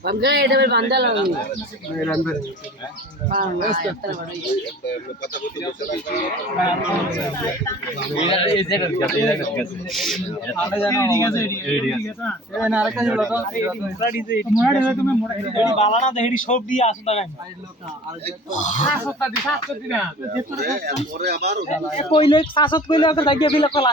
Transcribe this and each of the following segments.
Bangga itu berbandal lagi.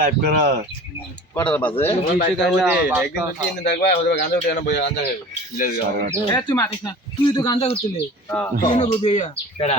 Live করা কটা বাজে একদিন তো তিন দেখবা ওদের গাঁজা উঠে না বই গাঁজা খাইবো এ তুই মারিস না তুই তো গাঁজা করতেলে কেন বলবি ইয়া কেডা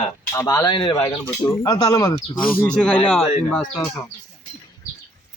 ভালো আইনে রে ভাই কেন বসু আর তালে মাঝে তুই বিশে খাইলা তুমি বাস্তা আছো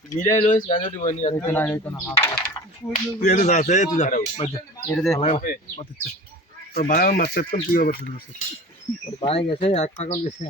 মিলাই লইস গাঁজা উঠে বই নি এটা না এটা না তুই এনে যাতে তুই যা এটা দে তো ভাই আমার মাছ একদম তুই আবার ভাই গেছে এক পাগল গেছে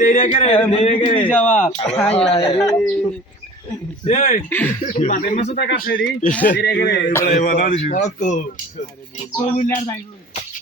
দেইরা করে যাওয়া এই বাদে মাছ টাকা ছেড়ি দেইরা করে এবারে বাধা দিছি কোমিলার ভাই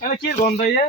আরে কি গন্ধ ইয়ে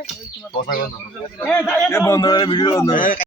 এ বন্ধ করে ভিডিও বন্ধ